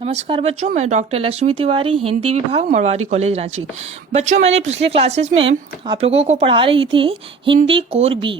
नमस्कार बच्चों, मैं डॉक्टर लक्ष्मी तिवारी, हिंदी विभाग, मरवाड़ी कॉलेज रांची। बच्चों, मैंने पिछले क्लासेस में आप लोगों को पढ़ा रही थी Hindi core B.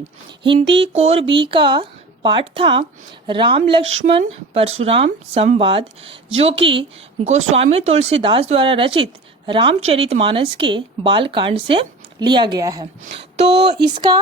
Hindi core B का पाठ था राम लक्ष्मण परशुराम संवाद, जो कि गोस्वामी तुलसीदास द्वारा रचित रामचरितमानस के बालकांड से लिया गया है। तो इसका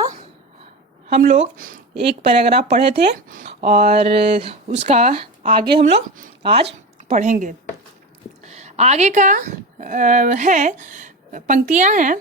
हम लोग एक पैराग्राफ पढ़े थे और उसका आगे हम लोग आज पढ़ेंगे। आगे का है पंक्तियां हैं।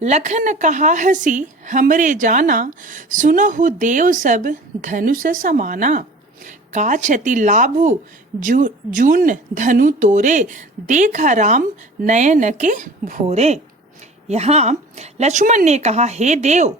लखन कहा हसी हमरे जाना, सुनहु देव सब धनुष समाना। का क्षति लाभु जून धनु तोरे, देखा राम नयन के भोरे। यहाँ लक्ष्मण ने कहा, हे देव,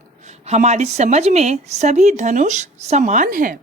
हमारी समझ में सभी धनुष समान हैं।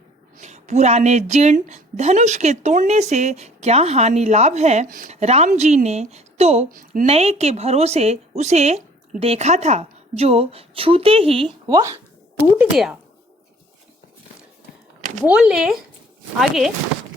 पुराने जीर्ण धनुष के तोड़ने से क्या हानि लाभ है। राम जी ने तो नए के भरोसे उसे देखा था, जो छूते ही वह टूट गया।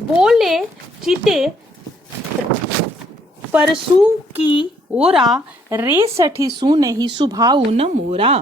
बोले चिते परसू की ओरा, रे सठी सु नहीं सुभाऊ न मोरा।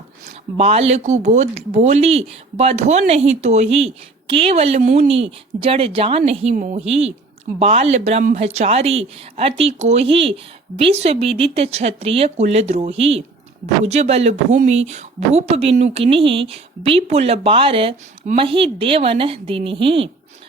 बालकु बोली बधो नहीं तो ही, केवल मुनि जड़ जान नहीं मोही। बाल ब्रह्मचारी अति कोही, विश्व विदित क्षत्रिय कुलद्रोही। भुजबल भूमि भूप बिनु किन्ही, विपुल बार मही देवन दिनहि।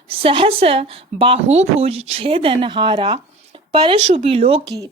सहस बाहुभुज छेदन हारा, परशु बिलोकी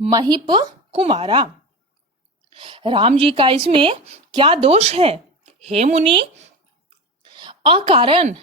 महिप कुमारा। राम जी का इसमें क्या दोष है? हे मुनि, अकारण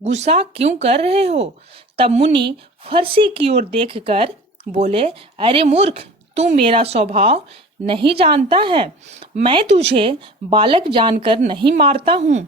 गुस्सा क्यों कर रहे हो? तब मुनि फरसी की ओर देखकर बोले, अरे मूर्ख, तू मेरा स्वभाव नहीं जानता है। मैं तुझे बालक जानकर नहीं मारता हूँ।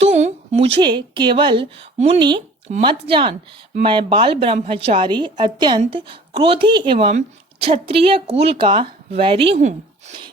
तू मुझे केवल मुनि मत जान। मैं बाल ब्रह्मचारी, अत्यंत क्रोधी एवं क्षत्रिय कुल का वैरी हूँ।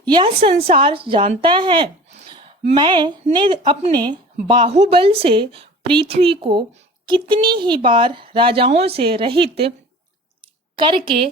यह संसार जानता है, मैंने अपने बाहुबल से पृथ्वी को कितनी ही बार राजाओं से रहित करके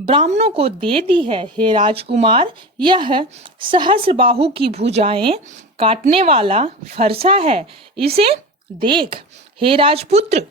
ब्राह्मणों को दे दी है। हे राजकुमार, यह सहस्र बाहु की भुजाएं काटने वाला फरसा है, इसे देख। हे राजपुत्र,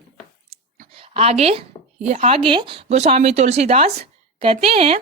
आगे गोस्वामी तुलसीदास कहते हैं,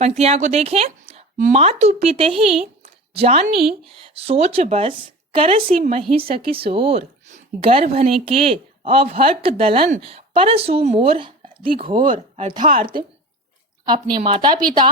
पंक्तियां को देखें। मातु पिते ही जानी सोच बस, करसी महिष किशोर। गर्भने के अभर्क दलन, परसु मोर दिघोर। अर्थात अपने माता पिता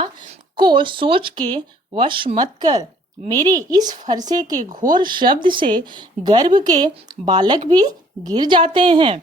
को सोच के वश मत कर। मेरे इस फरसे के घोर शब्द से गर्भ के बालक भी गिर जाते हैं।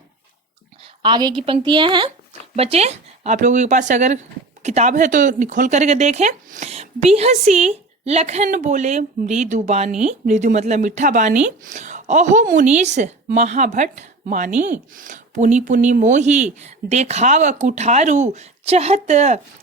आगे की पंक्तियां हैं बच्चे, आप लोगों के पास अगर किताब है तो खोल करके देखें। बिहसी लखन बोले मृदु बानी, मृदु मतलब मीठा बानी। ओहो मुनीस महाभट मानी, पुनि पुनि मोही देखाव कुठारू। चहत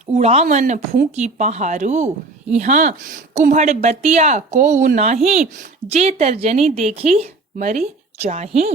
उड़ावन फूकी पहारू। यहाँ कुम्भड़ बतिया को नाही, जे तर्जनी देखी मरी चाही।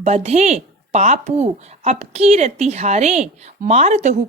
बधे पापू अब की रतिहारे, मारत हूँ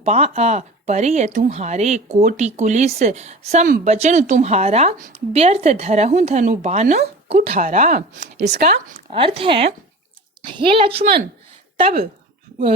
परिय तुम्हारे। कोटि कुलिस सम बचन तुम्हारा, व्यर्थ धरहु धनु बान कुठारा। इसका अर्थ है, हे लक्ष्मण। तब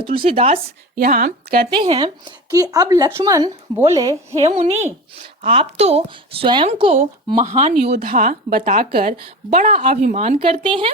तुलसीदास यहाँ कहते हैं कि अब लक्ष्मण बोले, हे मुनि, आप तो स्वयं को महान योद्धा बताकर बड़ा अभिमान करते हैं।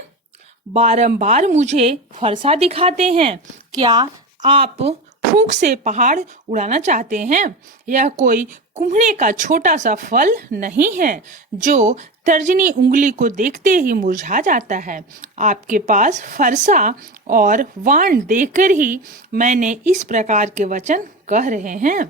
बारंबार मुझे फरसा दिखाते हैं। क्या आप फूंक से पहाड़ उड़ाना चाहते हैं? यह कोई कुम्हड़े का छोटा सा फल नहीं है, जो तर्जनी उंगली को देखते ही मुरझा जाता है। आपके पास फरसा और वाण देखकर ही मैंने इस प्रकार के वचन कह रहे हैं।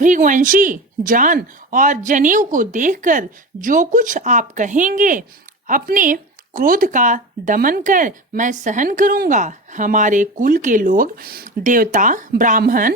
भृगुवंशी जान और जनेऊ को देखकर जो कुछ आप कहेंगे, अपने क्रोध का दमन कर मैं सहन करूंगा। हमारे कुल के लोग देवता, ब्राह्मण,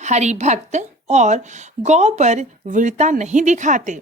हरि भक्त और गौ पर वीरता नहीं दिखाते।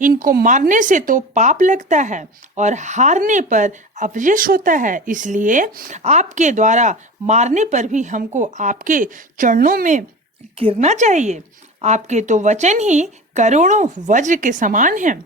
इनको मारने से तो पाप लगता है और हारने पर अपयश होता है, इसलिए आपके द्वारा मारने पर भी हमको आपके चरणों में गिरना चाहिए। आपके तो वचन ही करोड़ों वज्र के समान हैं।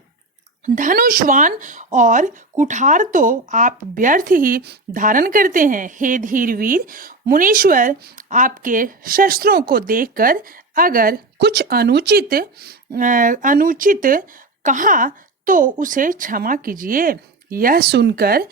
धनुष्वान और कुठार तो आप व्यर्थ ही धारण करते हैं। हे धीर वीर मुनीश्वर, आपके शस्त्रों को देखकर अगर कुछ अनुचित कहा तो उसे क्षमा कीजिए। यह सुनकर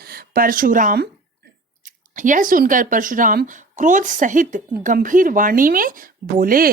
परशुराम क्रोध सहित गंभीर वाणी में बोले,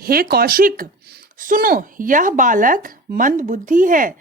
हे कौशिक, सुनो, यह बालक मंद बुद्धि है,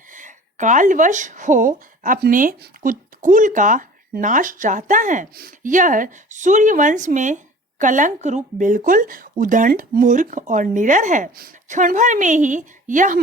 कालवश हो अपने कुल का नाश चाहता है। यह सूर्यवंश में कलंक रूप बिल्कुल उदंड, मूर्ख और निडर है। क्षण भर में ही यह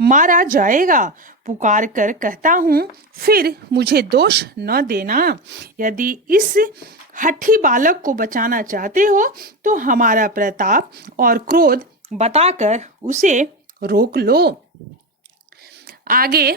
मारा जाएगा। पुकार कर कहता हूँ, फिर मुझे दोष न देना। यदि इस हठी बालक को बचाना चाहते हो तो हमारा प्रताप और क्रोध बताकर उसे रोक लो। आगे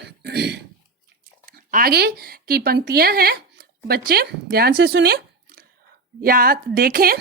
की पंक्तियां हैं, बच्चे ध्यान से सुने या देखें।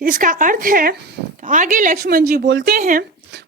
इसका अर्थ है, आगे लक्ष्मण जी बोलते हैं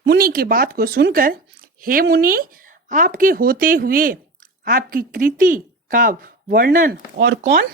मुनि की बात को सुनकर, हे मुनि, आपके होते हुए आपकी कृति का वर्णन और कौन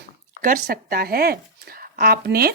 कर सकता है। आपने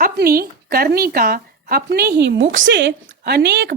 अपनी करनी का अपने ही मुख से अनेक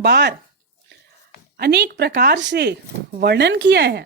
प्रकार से वर्णन किया है।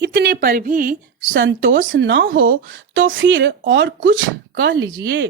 इतने पर भी संतोष न हो तो फिर और कुछ कह लीजिए।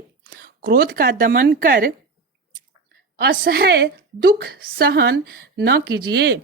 क्रोध का दमन कर असह्य दुख सहन न कीजिए।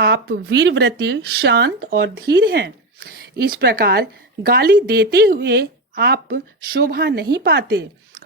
आप वीरव्रती, शांत और धीर हैं। इस प्रकार गाली देते हुए आप शोभा नहीं पाते।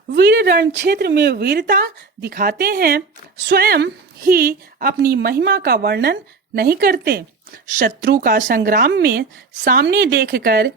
वीर रण क्षेत्र में वीरता दिखाते हैं, स्वयं ही अपनी महिमा का वर्णन नहीं करते। शत्रु का संग्राम में सामने देखकर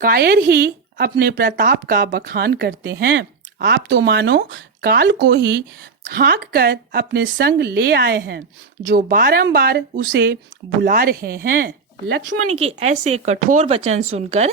कायर ही अपने प्रताप का बखान करते हैं। आप तो मानो काल को ही हाँक कर अपने संग ले आए हैं, जो बारंबार उसे बुला रहे हैं। लक्ष्मण के ऐसे कठोर वचन सुनकर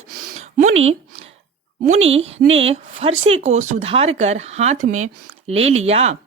मुनि ने फरसे को सुधार कर हाथ में ले लिया।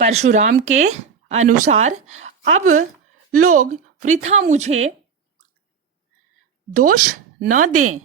परशुराम के अनुसार अब लोग वृथा मुझे दोष न दें।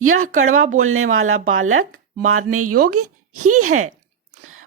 यह कड़वा बोलने वाला बालक मारने योग्य ही है।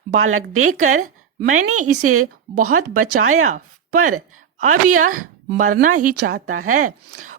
बालक देखकर मैंने इसे बहुत बचाया, पर अब यह मरना ही चाहता है।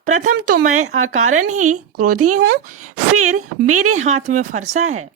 प्रथम तो मैं अकारण ही क्रोधी हूँ, फिर मेरे हाथ में फरसा है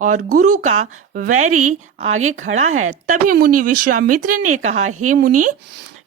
और गुरु का वैरी आगे खड़ा है। तभी मुनि विश्वामित्र ने कहा, हे मुनि,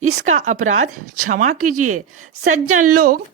इसका अपराध क्षमा कीजिए। सज्जन लोग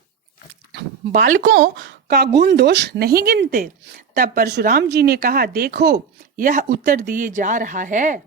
बालकों का गुण दोष नहीं गिनते। तब परशुराम जी ने कहा, देखो, यह उत्तर दिए जा रहा है।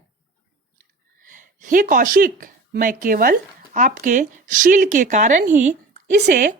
हे कौशिक, मैं केवल आपके शील के कारण ही इसे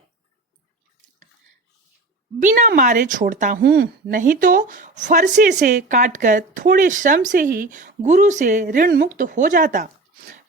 बिना मारे छोड़ता हूँ, नहीं तो फरसे से काटकर थोड़े श्रम से ही गुरु से ऋण मुक्त हो जाता।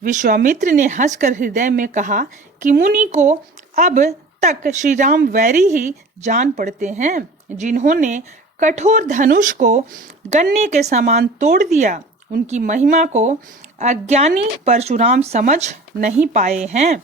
विश्वामित्र ने हंसकर हृदय में कहा कि मुनि को अब तक श्री राम वैरी ही जान पड़ते हैं, जिन्होंने कठोर धनुष को गन्ने के समान तोड़ दिया। उनकी महिमा को अज्ञानी परशुराम समझ नहीं पाए हैं।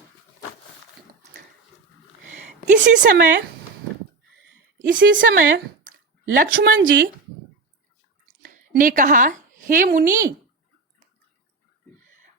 इसी समय लक्ष्मण जी ने कहा, हे मुनि,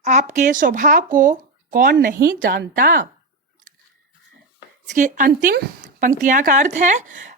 आपके स्वभाव को कौन नहीं जानता। इसके अंतिम पंक्तियां का अर्थ है,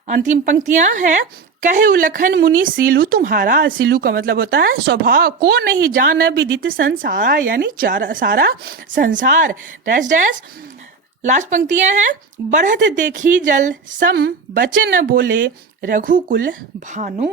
अंतिम पंक्तियां हैं, कहे उलखन मुनि सीलू तुम्हारा। सीलू का मतलब होता है स्वभाव। को नहीं जान विदित संसार, यानी सारा संसार। Dash dash. लास्ट पंक्तियां हैं, बढ़त देखी जल सम बचन बोले रघुकुल भानु।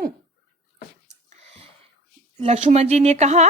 लक्ष्मण जी ने कहा,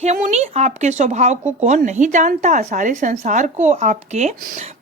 हे मुनि, आपके स्वभाव को कौन नहीं जानता। सारे संसार को आपके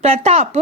प्रताप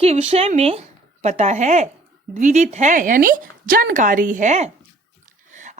के विषय में पता है, विदित है, यानी जानकारी है।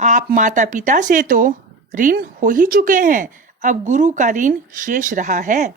आप माता पिता से तो ऋण हो ही चुके हैं, अब गुरु का ऋण शेष रहा है।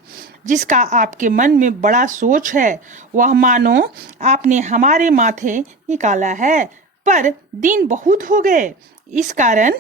जिसका आपके मन में बड़ा सोच है, वह मानो आपने हमारे माथे निकाला है, पर दिन बहुत हो गए, इस कारण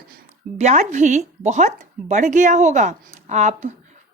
ब्याज भी बहुत बढ़ गया होगा। आप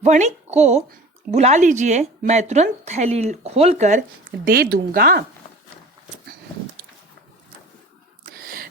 वणिक को बुला लीजिए, मैं तुरंत थैली खोलकर दे दूंगा।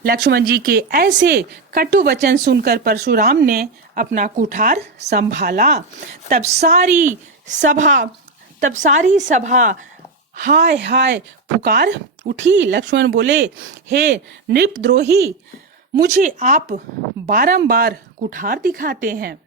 लक्ष्मण जी के ऐसे कटु वचन सुनकर परशुराम ने अपना कुठार संभाला। तब सारी सभा हाय हाय पुकार उठी। लक्ष्मण बोले, हे नृपद्रोही, मुझे आप बारंबार कुठार दिखाते हैं,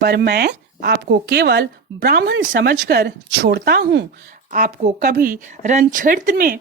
पर मैं आपको केवल ब्राह्मण समझकर छोड़ता हूँ। आपको कभी रणक्षेत्र में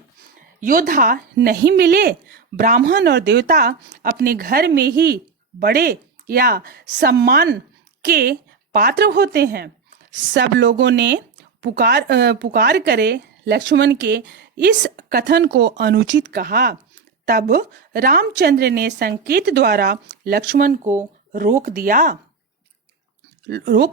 योद्धा नहीं मिले। ब्राह्मण और देवता अपने घर में ही बड़े या सम्मान के पात्र होते हैं। सब लोगों ने पुकार करे लक्ष्मण के इस कथन को अनुचित कहा। तब रामचंद्र ने संकेत द्वारा लक्ष्मण को रोक दिया।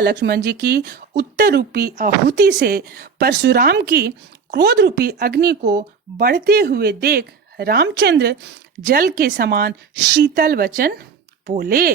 लक्ष्मण जी की उत्तर रूपी आहुति से परशुराम की क्रोध रूपी अग्नि को बढ़ते हुए देख रामचंद्र जल के समान शीतल वचन बोले।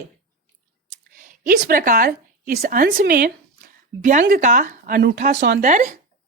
इस प्रकार इस अंश में व्यंग का अनूठा सौंदर्य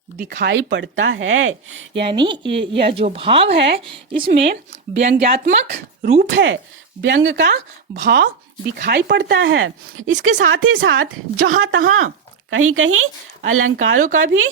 दिखाई पड़ता है। यानी यह जो भाव है इसमें व्यंग्यात्मक रूप है, व्यंग का भाव दिखाई पड़ता है। इसके साथ ही साथ जहां तहां कहीं कहीं अलंकारों का भी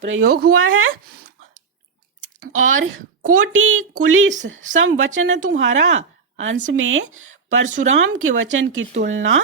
प्रयोग हुआ है। और कोटि कुलिस सम वचन तुम्हारा अंश में परशुराम के वचन की तुलना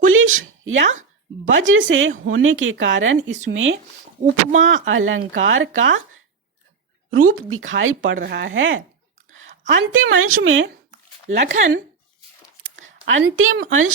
कुलिश या वज्र से होने के कारण इसमें उपमा अलंकार का रूप दिखाई पड़ रहा है। अंतिम अंश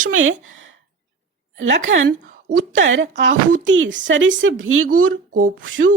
में लखन उत्तर आहुति सरिस भृगुर कोपशु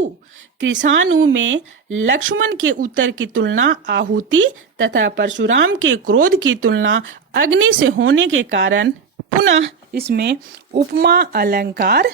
कृषाणु में लक्ष्मण के उत्तर की तुलना आहुति तथा परशुराम के क्रोध की तुलना अग्नि से होने के कारण पुनः इसमें उपमा अलंकार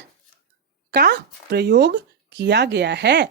का प्रयोग किया गया है।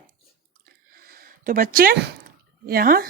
तो बच्चे यहाँ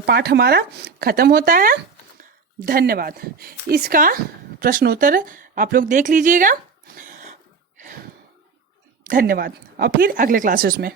पाठ हमारा खत्म होता है। धन्यवाद। इसका प्रश्नोत्तर आप लोग देख लीजिएगा। धन्यवाद और फिर अगले क्लासेस में